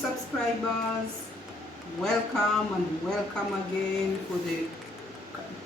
subscribers, welcome and welcome again. For the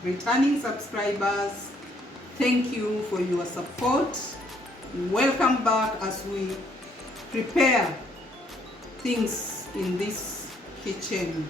returning subscribers, thank you for your support. Welcome back as we prepare things in this kitchen.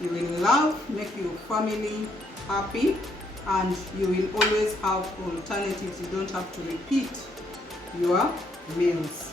You will love, make your family happy, and you will always have alternatives. You don't have to repeat your meals.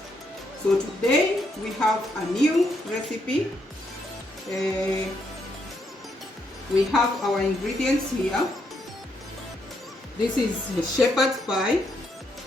So today we have a new recipe. We have our ingredients here. This is the shepherd's pie.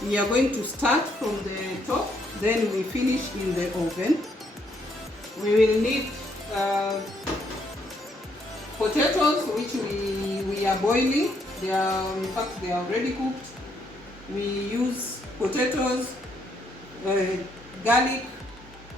We are going to start from the top, then we finish in the oven. We will need potatoes, which we are boiling. In fact, they are already cooked. We use potatoes, garlic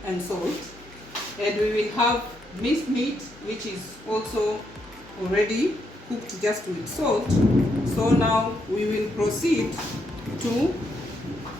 and salt, and we will have minced meat, which is also already cooked just with salt. So now we will proceed to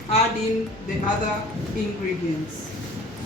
add in the other ingredients.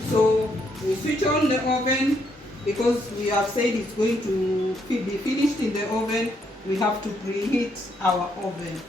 So we switch on the oven because we have said it's going to be finished in the oven. We have to preheat our oven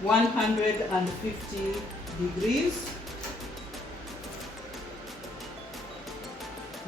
150 degrees.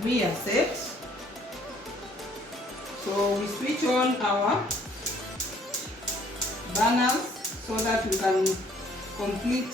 We are set. So we switch on our burners so that we can complete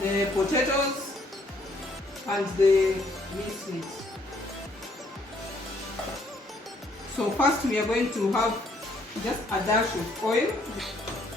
the potatoes and the minced meat. So first we are going to have just a dash of oil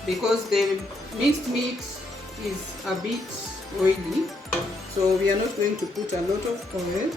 because the minced meat is a bit oily. So we are not going to put a lot of oil.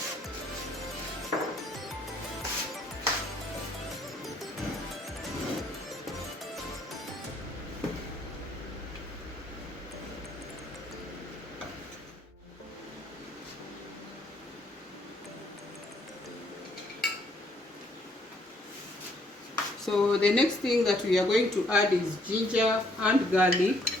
So the next thing that we are going to add is ginger and garlic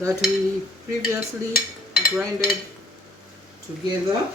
that we previously grinded together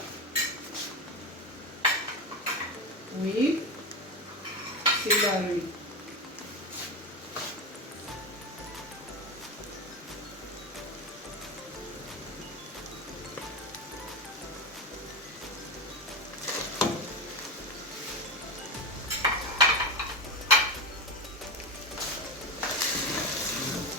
with celery.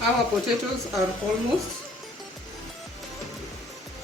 Our potatoes are almost,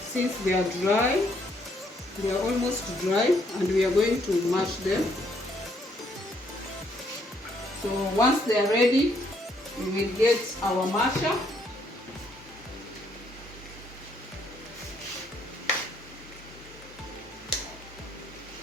since they are dry, they are almost dry, and we are going to mash them. So once they are ready, we will get our masher.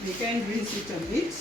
We can rinse it a bit.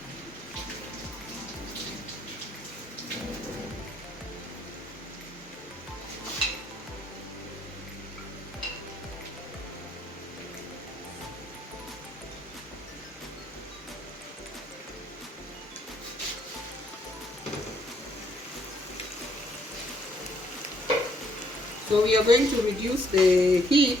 So we are going to reduce the heat.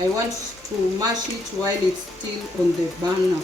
I want to mash it while it's still on the burner.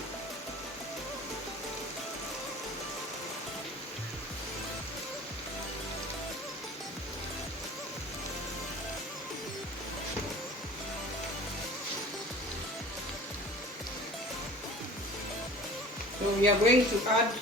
So we are going to add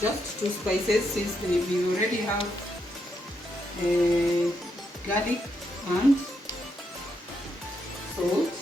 just 2 spices since we already have garlic and salt.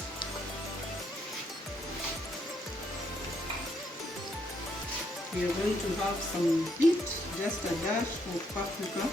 We are going to have some heat, just a dash of paprika.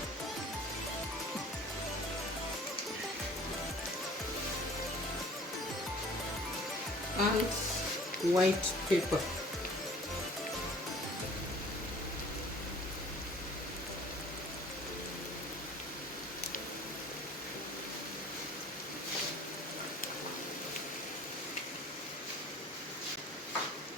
And white pepper.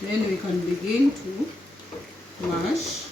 Then we can begin to mash.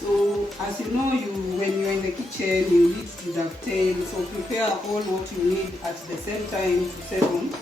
So as you know, when you're in the kitchen, you need to dovetail. So prepare all what you need at the same time to save on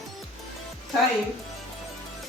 time.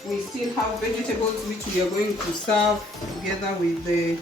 We still have vegetables which we are going to serve together with the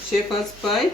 shepherd's pie.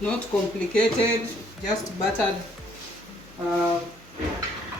Not complicated, just buttered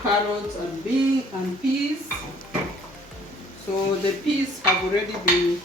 carrots and beans and peas. So the peas have already been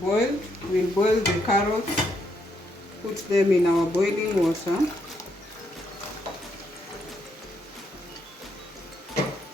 boiled. We'll boil the carrots, put them in our boiling water,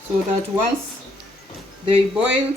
so that once they boil,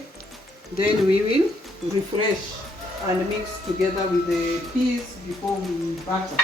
then we will refresh and mix together with the peas before we butter.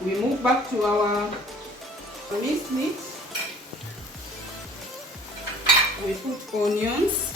We move back to our minced meat. We put onions,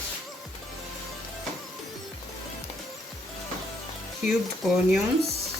cubed onions,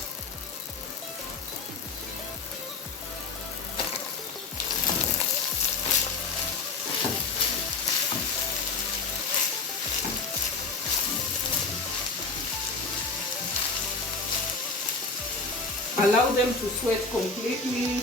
allow them to sweat completely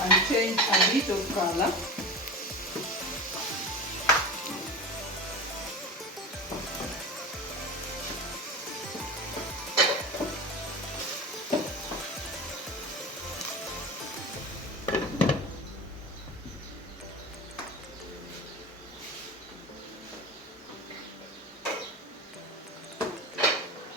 and change a bit of color.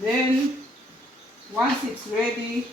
Then, once it's ready,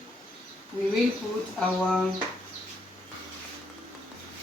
we will put our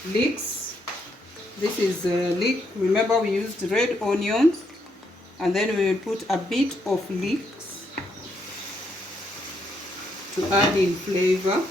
leeks. This is leek. Remember, we used red onions, and then we will put a bit of leeks to add in flavor.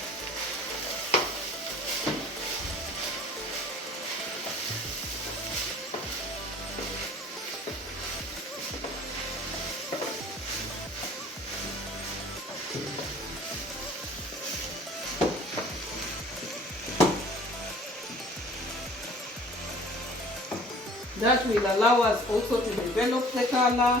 That will allow us also to develop the color,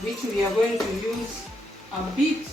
which we are going to use a bit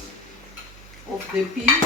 of the peas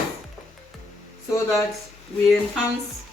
so that we enhance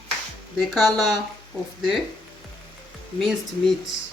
the color of the minced meat.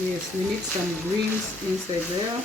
Yes, we need some greens inside there.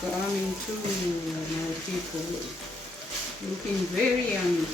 Coming to my people, looking very yummy.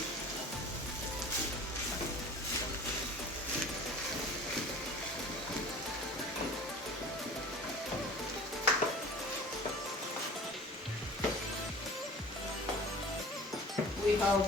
We have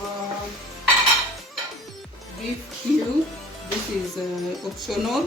beef cube. This is optional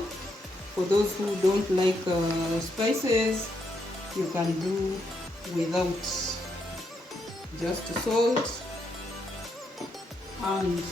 for those who don't like spices. You can do without, just salt and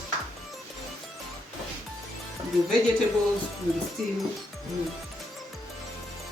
the vegetables will still do.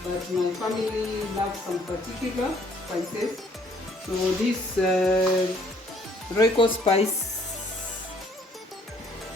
But my family loves some particular spices, so this Royco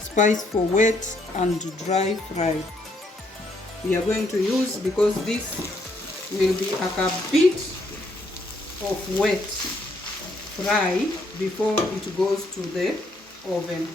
spice for wet and dry fry we are going to use, because this will be like a bit of wet fry before it goes to the oven.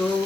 So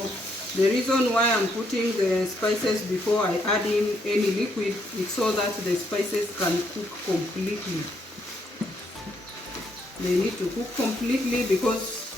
the reason why I'm putting the spices before I add in any liquid is so that the spices can cook completely. They need to cook completely, because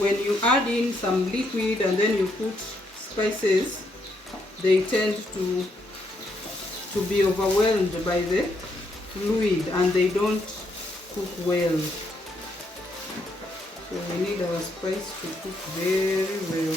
when you add in some liquid and then you put spices, they tend to be overwhelmed by the fluid and they don't cook well. So we need our spice to cook very well.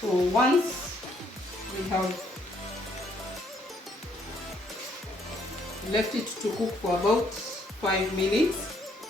So once we have left it to cook for about 5 minutes,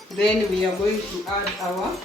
then we are going to add our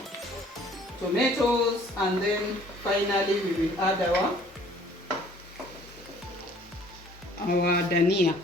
tomatoes, and then finally we will add our dania.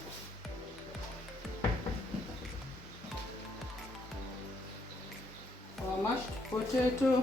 Our mashed potato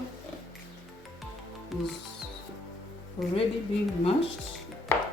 is already being mashed. It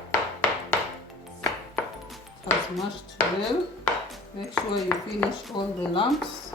has mashed well. Make sure you finish all the lumps.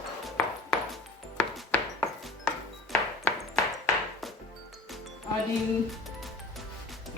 Adding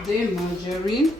the margarine.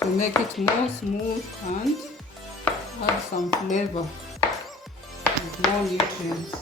To make it more smooth and add some flavor with more nutrients.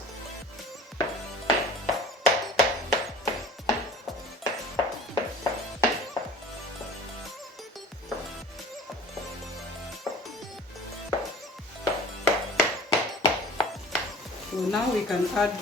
So now we can add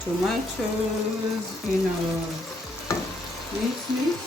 tomatoes in our mincemeat.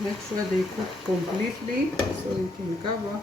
Make sure they cook completely, so you can cover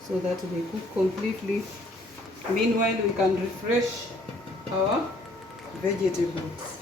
so that they cook completely. Meanwhile, we can refresh our vegetables.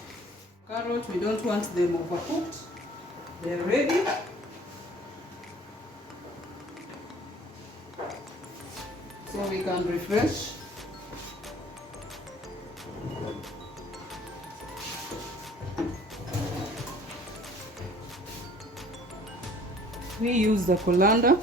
Carrot, we don't want them overcooked. They're ready. So we can refresh. We use the colander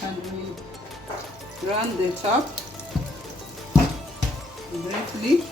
and we run the tap briefly.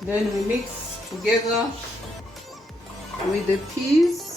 Then we mix together with the peas.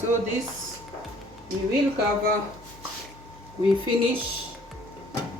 So this we will cover. We finish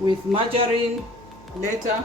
with margarine later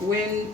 when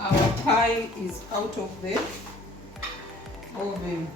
our pie is out of the oven.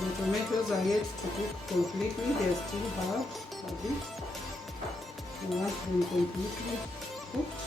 The tomatoes are yet to cook completely, they are still hard a bit. We want them completely cooked.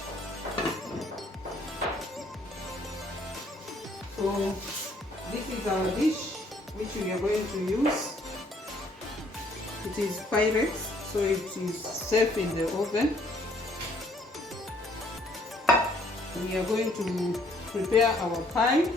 So this is our dish which we are going to use. It is Pyrex, so it is safe in the oven. We are going to prepare our pie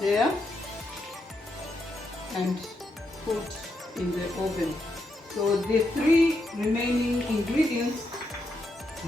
there and put in the oven. So the 3 remaining ingredients,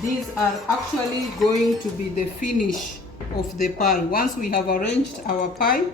these are actually going to be the finish of the pie. Once we have arranged our pie,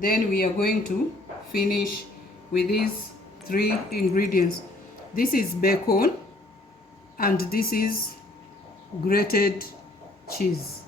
Then we are going to finish with these 3 ingredients. This is bacon and this is grated cheese.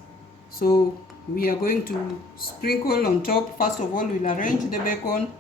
So we are going to sprinkle on top. First of all, we'll arrange the bacon,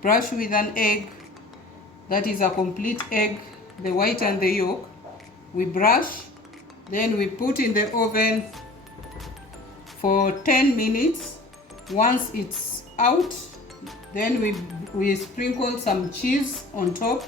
brush with an egg. That is a complete egg, the white and the yolk. We brush, then we put in the oven for 10 minutes. Once it's out, then we sprinkle some cheese on top,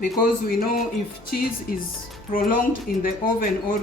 because we know if cheese is prolonged in the oven or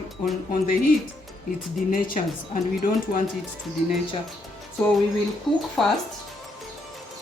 on the heat, it denatures, and we don't want it to denature. So we will cook first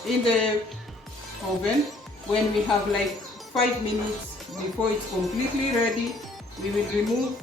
in the oven. When we have like 5 minutes before it's completely ready, we will remove,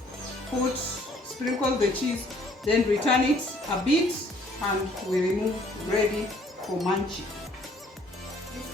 sprinkle the cheese, then return it a bit, and we remove, ready for munching.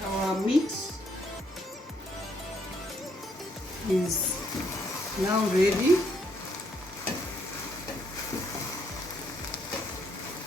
Our meat is now ready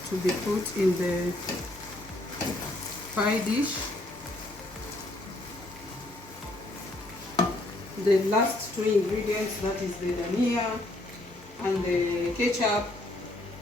to be put in the pie dish. The last 2 ingredients, that is the dhania and the ketchup,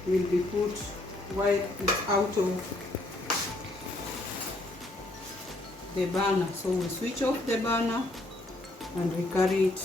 will be put while it's out of the burner. So we switch off the burner and we carry it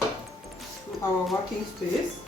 to our working space.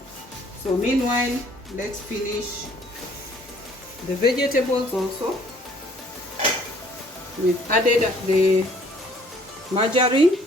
So meanwhile, let's finish the vegetables also. We've added the margarine,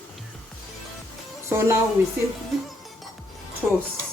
so now we simply toast.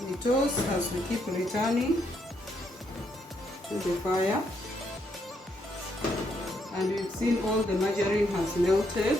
We toast as we keep returning to the fire, and we've seen all the margarine has melted.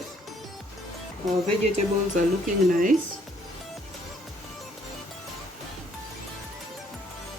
Our vegetables are looking nice.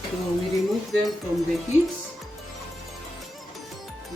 So we remove them from the heat,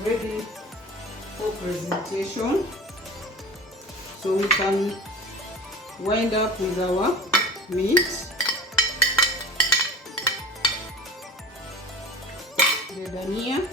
ready for presentation. So we can wind up with our meat, the dhania,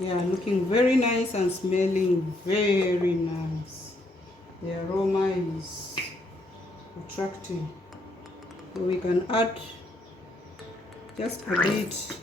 they are looking very nice and smelling very nice. The aroma is attractive. So we can add just a bit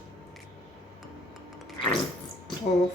of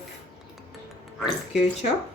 ketchup.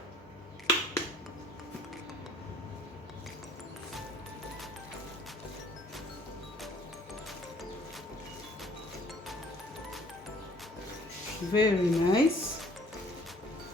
Very nice.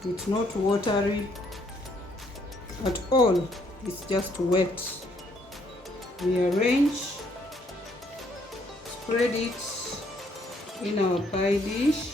It's not watery at all, it's just wet. We arrange, spread it in our pie dish.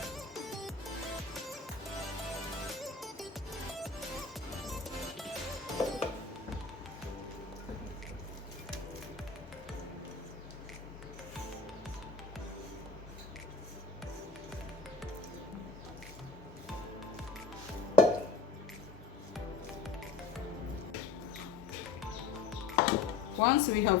Once we have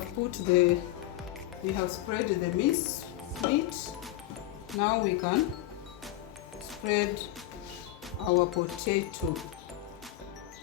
spread the meat, now we can spread our potato,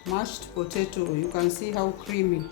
mashed potato. You can see how creamy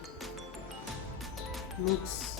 looks.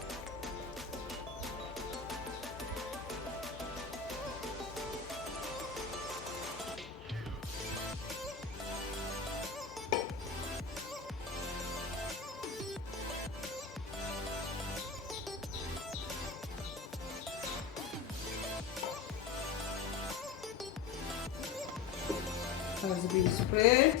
Has been spread.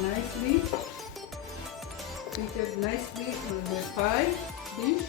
Nicely. Treated seated nicely on the pie dish.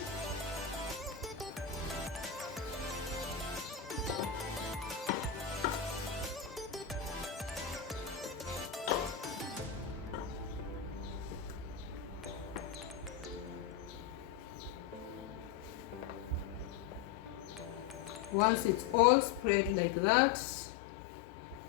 Once it's all spread like that,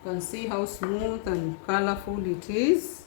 you can see how smooth and colorful it is.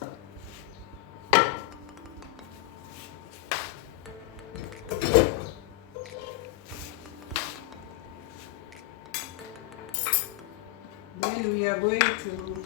Then we are going to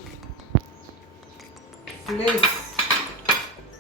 place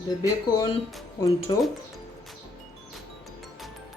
the bacon on top.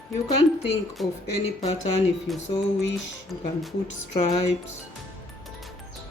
You can think of any pattern. If you so wish, you can put stripes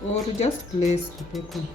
or just place the bacon.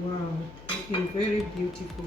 Wow, looking very beautiful.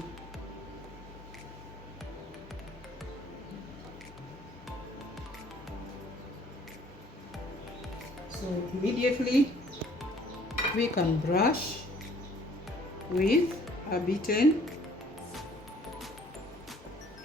So immediately we can brush with a beaten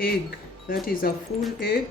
egg. That is a full egg,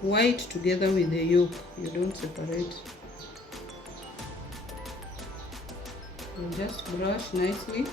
white together with the yolk. You don't separate. You just brush nicely.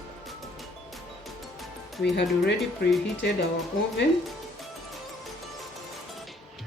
We had already preheated our oven.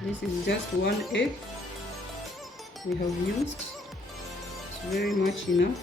This is just one egg we have used. It's very much enough.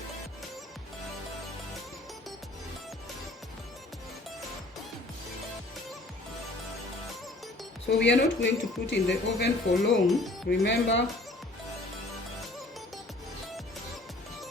So we are not going to put in the oven for long. Remember,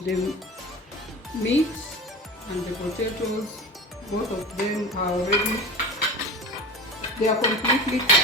the meat and the potatoes, both of them are already, they are completely cooked.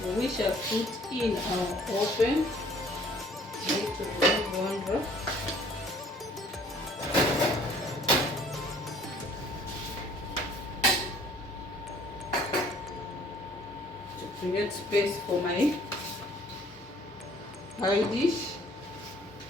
So we shall put in our oven. Need to remove one drop. To create space for my pie dish,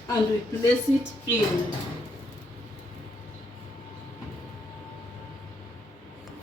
and we place it in.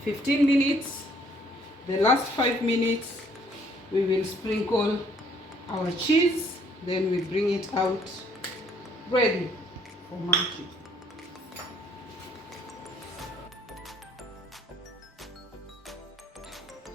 15 minutes. The last 5 minutes we will sprinkle our cheese, then we bring it out ready for munching.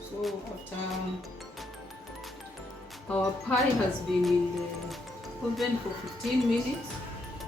So after our pie has been in the oven for 15 minutes,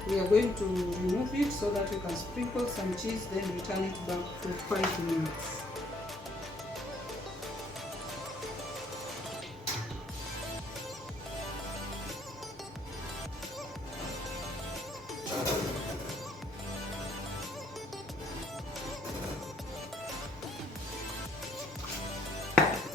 we are going to remove it so that we can sprinkle some cheese, then return it back for 5 minutes.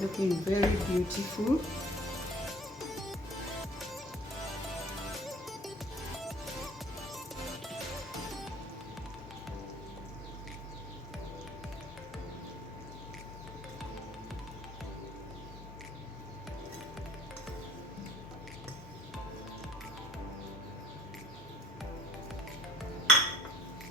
Looking very beautiful.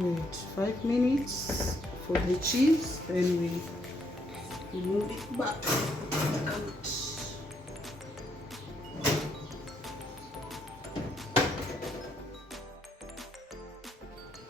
Wait 5 minutes for the cheese, then we move it back out.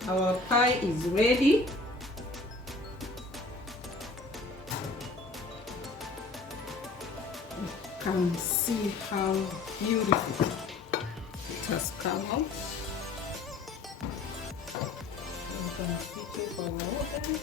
Our pie is ready. You can see how beautiful it has come out. We can switch off our oven.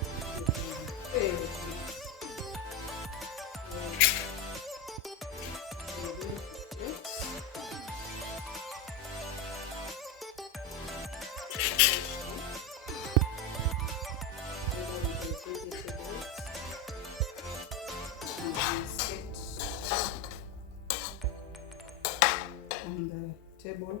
table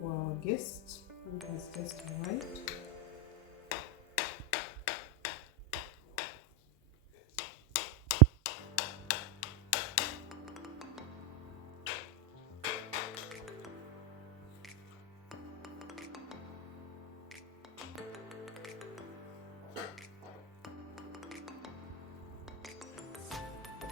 for our guest. That's just right.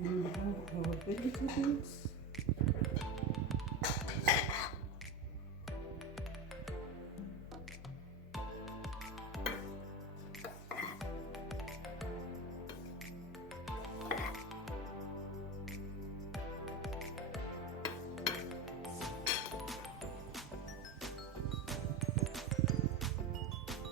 And we have our vegetables.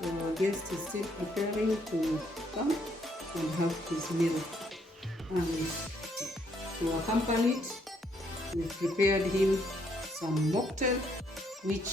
So our guest is still preparing to come and have his meal. And to accompany it, we've prepared him some mocktail, which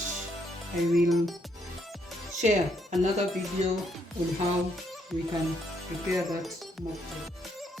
I will share another video on how we can prepare that mocktail.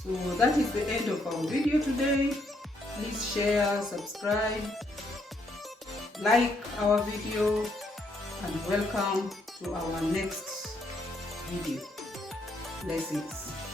So that is the end of our video today. Please share, subscribe, like our video, and welcome to our next video. Blessings.